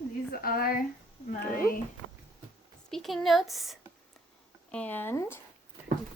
These are my speaking notes, and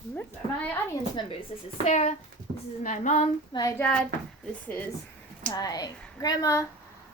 these are my audience members. This is Sarah, this is my mom, my dad, this is my grandma,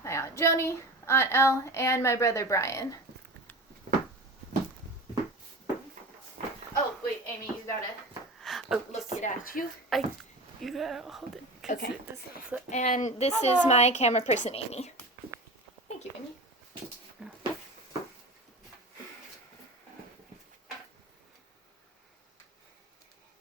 my Aunt Joni, Aunt Elle, and my brother Brian. Oh, wait, Amy, you gotta look it at you. You gotta hold it. Okay. It doesn't flip. And this is my camera person, Amy. Thank you, Amy.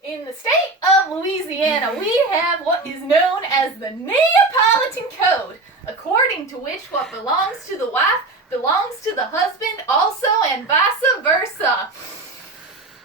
In the state of Louisiana, we have what is known as the Neapolitan Code, according to which what belongs to the wife belongs to the husband also, and vice versa.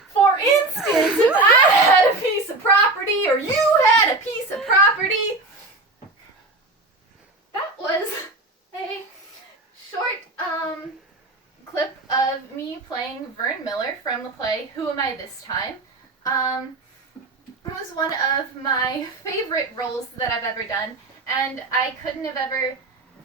For instance, if I had a piece of property or you had a piece of property, that was a short clip of me playing Vern Miller from the play Who Am I This Time? It was one of my favorite roles that I've ever done, and I couldn't have ever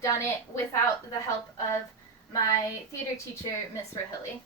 done it without the help of my theater teacher, Miss Rahilly.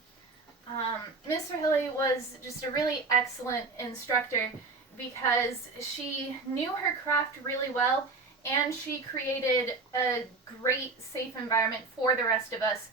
Miss Rahilly was just a really excellent instructor because she knew her craft really well, and she created a great, safe environment for the rest of us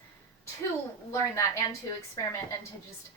to learn that and to experiment and to just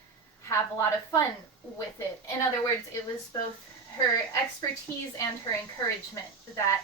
have a lot of fun with it. In other words, it was both her expertise and her encouragement that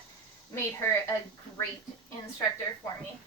made her a great instructor for me.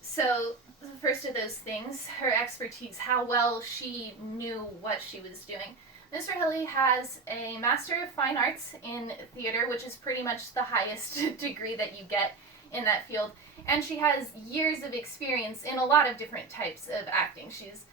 So the first of those things, her expertise, how well she knew what she was doing. Ms. Rahilly has a Master of Fine Arts in theater, which is pretty much the highest degree that you get in that field. And she has years of experience in a lot of different types of acting. She's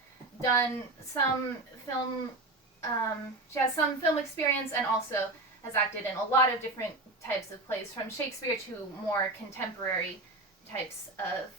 done some film, she has some film experience and also has acted in a lot of different types of plays, from Shakespeare to more contemporary types of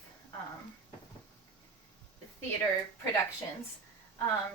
theater productions.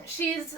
She's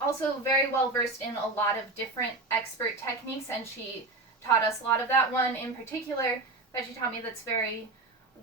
also very well versed in a lot of different expert techniques, and she taught us a lot of that. One in particular that she taught me that's very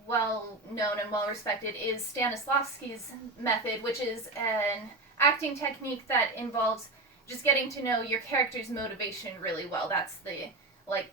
well known and well respected is Stanislavski's method, which is an acting technique that involves just getting to know your character's motivation really well. That's the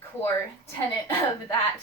core tenet of that.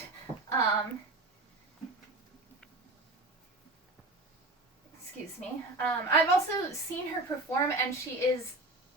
Excuse me. I've also seen her perform, and she is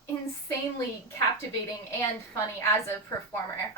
insanely captivating and funny as a performer.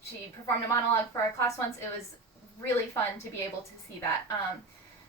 She performed a monologue for our class once. It was really fun to be able to see that.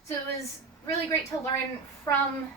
So it was really great to learn from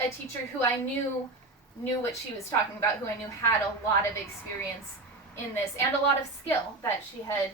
a teacher who I knew what she was talking about, who I knew had a lot of experience in this and a lot of skill that she had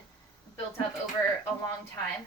built up over a long time.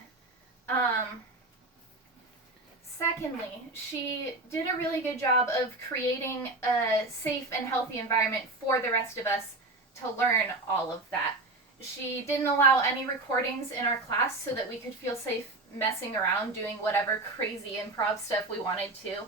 Secondly, she did a really good job of creating a safe and healthy environment for the rest of us to learn all of that. She didn't allow any recordings in our class so that we could feel safe messing around, doing whatever crazy improv stuff we wanted to.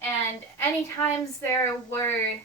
And any times there were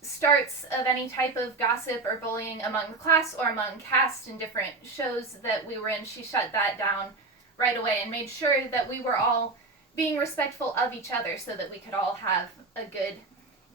starts of any type of gossip or bullying among the class or among cast in different shows that we were in, she shut that down right away and made sure that we were all being respectful of each other so that we could all have a good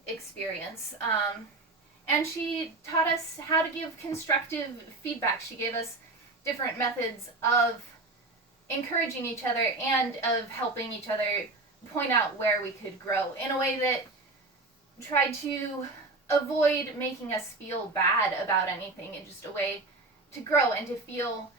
experience. And she taught us how to give constructive feedback. She gave us different methods of encouraging each other and of helping each other point out where we could grow in a way that tried to avoid making us feel bad about anything, and just a way to grow and to feel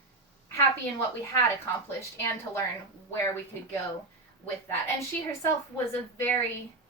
happy in what we had accomplished and to learn where we could go with that. And she herself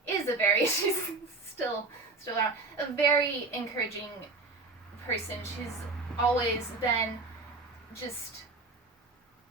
she's still around, a very encouraging person. She's always been just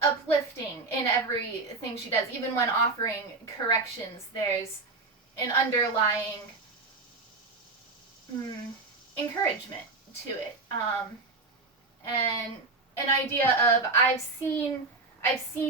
uplifting in everything she does. Even when offering corrections, there's an underlying encouragement to it, and an idea of I've seen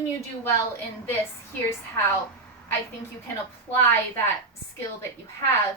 you do well in this. Here's how I think you can apply that skill that you have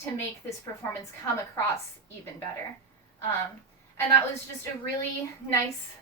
to make this performance come across even better. And that was just a really nice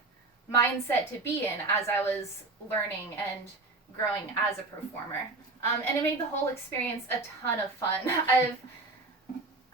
mindset to be in as I was learning and growing as a performer. And it made the whole experience a ton of fun.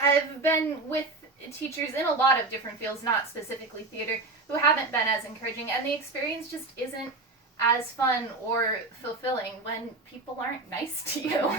I've been with teachers in a lot of different fields, not specifically theater, who haven't been as encouraging, and the experience just isn't as fun or fulfilling when people aren't nice to you.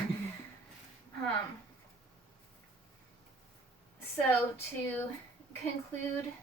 So to conclude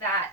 that,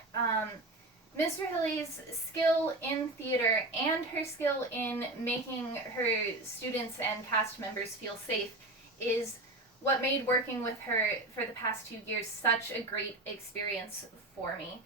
Mr. Hilly's skill in theater and her skill in making her students and cast members feel safe is what made working with her for the past 2 years such a great experience for me.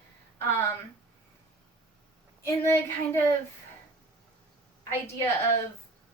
In the kind of idea of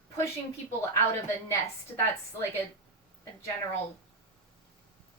pushing people out of a nest, that's like a general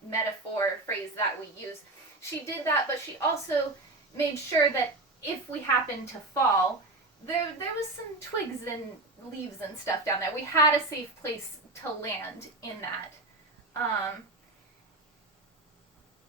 metaphor phrase that we use. She did that, but she also made sure that if we happened to fall, there was some twigs and leaves and stuff down there. We had a safe place to land in that.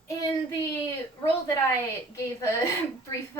In the role that I gave a brief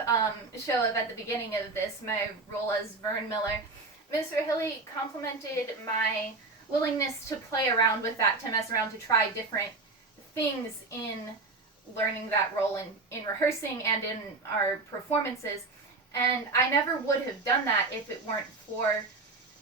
show of at the beginning of this, my role as Vern Miller, Mr. Hilly complimented my willingness to play around with that, to mess around, to try different things in learning that role, in rehearsing and in our performances. And I never would have done that if it weren't for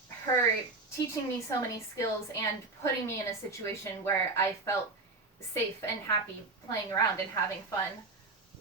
her teaching me so many skills and putting me in a situation where I felt safe and happy playing around and having fun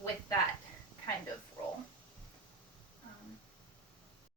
with that kind of role.